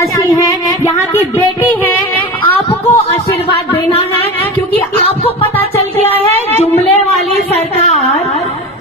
प्रत्याशी हैं, यहाँ की बेटी है, आपको आशीर्वाद देना है, क्योंकि आपको पता चल गया है जुमले वाली सरकार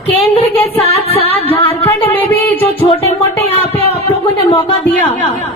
केंद्र के साथ साथ झारखंड में भी जो छोटे मोटे यहाँ पे आप लोगों ने मौका दिया,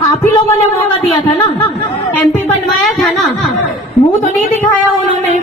आप ही लोगों ने मौका दिया था ना, MP बनवाया था ना, मुंह तो नहीं दिखाया उन्होंने,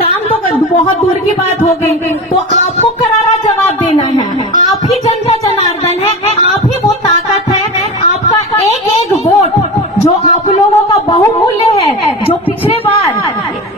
काम तो बहुत दूर की बात हो गई। तो आपको करारा जवाब देना है, आप ही जनता जनार्दन है, आप ही वो ताकत है, आपका एक एक वोट जो आप लोगों का बहुमूल्य है, जो पिछले बार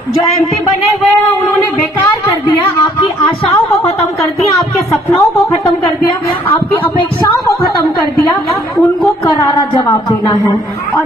जो MP बने हुए हैं उन्होंने बेकार कर दिया, आपकी आशाओं को खत्म कर दिया, आपके सपनों को खत्म कर दिया, आपकी अपेक्षाओं को खत्म कर दिया, उनको करारा जवाब देना है। और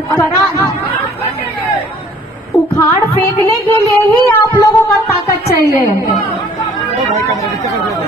उखाड़ फेंकने के लिए ही आप लोगों का ताकत चाहिए।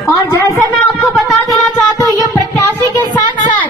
और जैसे मैं आपको बता देना चाहती हूँ, ये प्रत्याशी के साथ साथ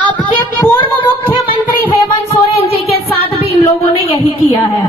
आपके पूर्व मुख्यमंत्री हेमंत सोरेन जी के साथ भी इन लोगों ने यही किया है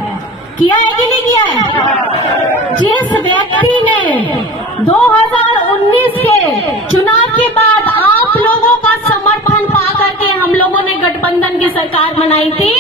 कि नहीं किया है? जिस व्यक्ति ने 2019 के चुनाव के बाद आप लोगों का समर्थन पा करके हम लोगों ने गठबंधन की सरकार बनाई थी,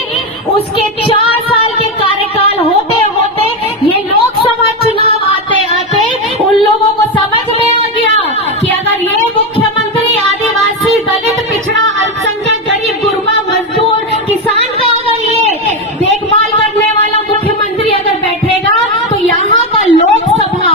उसके 4 साल के कार्यकाल होते होते ये लोकसभा चुनाव आते आते उन लोगों को समझ में आ गया कि अगर ये मुख्यमंत्री आदिवासी, दलित, पिछड़ा, अल्पसंख्यक, गरीब, गुरबा, मजदूर, किसान का अगर ये देखभाल करने वाला मुख्यमंत्री अगर बैठेगा तो यहाँ का लोकसभा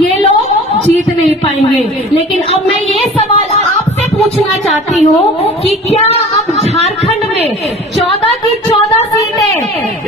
ये लोग जीत नहीं पाएंगे। लेकिन अब मैं ये सवाल आपसे पूछना चाहती हूँ कि क्या अब झारखंड में 14 की 14 सीटें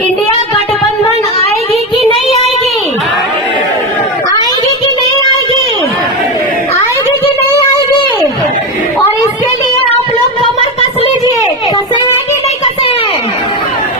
इंडिया गठबंधन आएगी कि नहीं आएगी? आएगी कि नहीं आएगी? आएगी कि नहीं आएगी? और इसके लिए आप लोग कमर कस लीजिए, कसे हैं कि नहीं कसे हैं?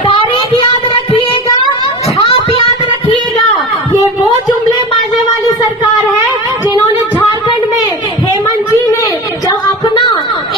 तारीख याद रखिएगा, छाप याद रखिएगा, ये वो जुमले बाजे वाली सरकार है जिन्होंने झारखंड में हेमंत जी ने जब अपना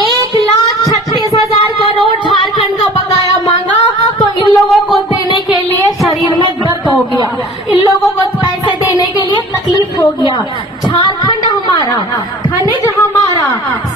1,36,000 करोड़ झारखंड का बकाया मांगा तो इन लोगों को देने के लिए शरीर में दर्द हो गया, इन लोगों को पैसे देने के लिए तकलीफ हो गया। झारखंड हमारा, खनिज हमारा,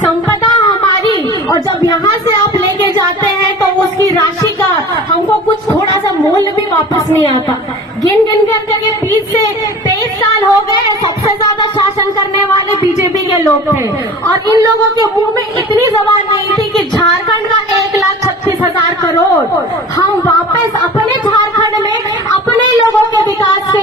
संपदा हमारी, और जब यहाँ से आप लेके जाते हैं तो उसकी राशि का हमको कुछ थोड़ा सा मूल्य भी वापस नहीं आता। गिन गिन करके 20 से 23 साल हो गए, सबसे ज्यादा शासन करने वाले बीजेपी के लोग थे, और इन लोगों के मुंह में इतनी जबान नहीं थी कि झारखंड का 1,36,000 करोड़ हम वापस अपने झारखंड में अपने लोगों के विकास के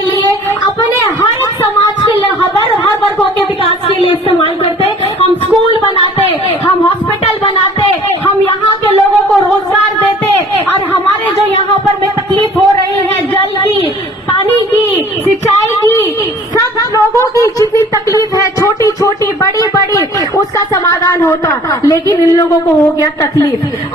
लिए, अपने हर समाज के लिए, हर वर्गों के विकास के लिए इस्तेमाल करते। हम स्कूल बनाते, हम हॉस्पिटल बनाते, हम यहाँ के लोगों को रोजगार देते, और हमारे जो यहाँ पर में तकलीफ हो रही है जल की, पानी की, सिंचाई की, सब लोगों की जितनी तकलीफ है, छोटी छोटी बड़ी बड़ी, उसका समाधान होता। लेकिन इन लोगों को हो गया तकलीफ,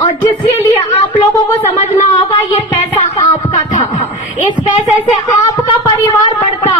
और जिसके लिए आप लोगों को समझना होगा ये पैसा आपका था, इस पैसे से आपका परिवार बढ़ता,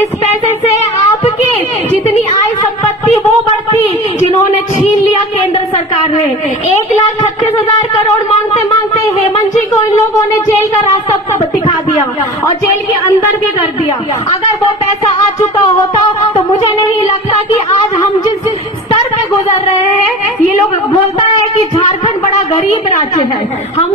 इस पैसे से आपकी जितनी आय संपत्ति वो बढ़ती, जिन्होंने छीन लिया केंद्र सरकार ने। 1,36,000 करोड़ मांगते मांगते हेमंत जी को इन लोगों ने जेल का रास्ता दिखा दिया और जेल के अंदर भी कर दिया। अगर वो पैसा आ चुका होता तो मुझे नहीं लगता कि आज हम जिस स्तर पे गुजर रहे हैं, ये लोग बोलता है कि झारखंड बड़ा गरीब राज्य है। हम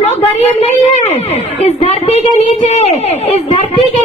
लोग गरीब नहीं हैं। इस धरती के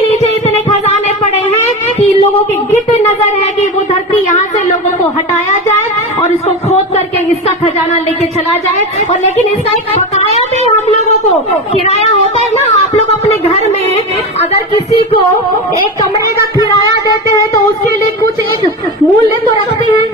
नीचे इतने खजाने पड़े हैं कि इन लोगों की गिट्ट नजर है कि वो धरती यहाँ से लोगों को हटाया जाए और इसको खोद करके इसका खजाना लेके चला जाए। और लेकिन इसका एक बकाया भी हम लोगों को किराया होता है ना, आप लोग अपने घर में अगर किसी को एक कमरे का किराया देते हैं तो उसके लिए कुछ एक मूल्य तो रखते हैं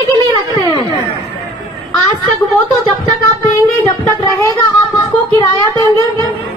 कि नहीं रखते हैं? आज तक वो तो जब तक आप देंगे, जब तक रहेगा आप उसको किराया देंगे।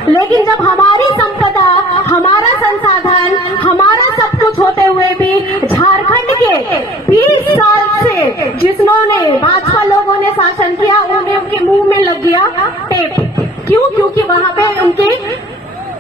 लेकिन जब हमारी संपदा, हमारा संसाधन, हमारा सब कुछ होते हुए भी झारखंड के 20 साल से जिन्होंने भाजपा लोगों ने शासन किया, उनके मुंह में लग गया टेप। क्यों? क्योंकि वहां पे उनके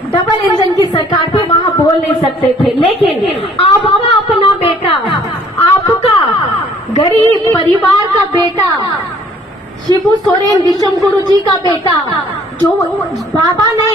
डबल इंजन की सरकार थी, वहां बोल नहीं सकते थे। लेकिन आपका अपना बेटा, आपका गरीब परिवार का बेटा शिबू सोरेन विषम गुरु जी का बेटा, जो बाबा ने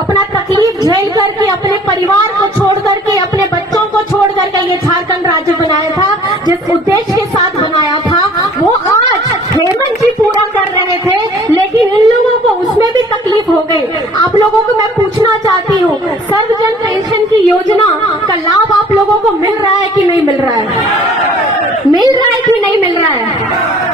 अपना तकलीफ झेल करके, अपने परिवार को छोड़ करके, अपने बच्चों को छोड़ करके ये झारखंड राज्य बनाया था, जिस उद्देश्य के साथ बनाया था, वो आज हेमंत जी पूरा कर रहे थे। लेकिन इन लोगों को उसमें भी तकलीफ तकलीफ हो गई। आप लोगों को मैं पूछना चाहती हूँ, सर्वजन पेंशन की योजना का लाभ आप लोगों को मिल रहा है कि नहीं मिल रहा है? मिल रहा है कि नहीं मिल रहा है?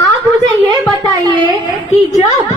आप मुझे ये बताइए कि जब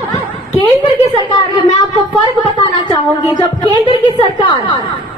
केंद्र की सरकार, मैं आपको फर्क बताना चाहूंगी, जब केंद्र की सरकार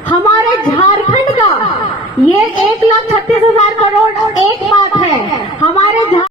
हमारे झारखंड का ये 1,36,000 करोड़ एक बात है, हमारे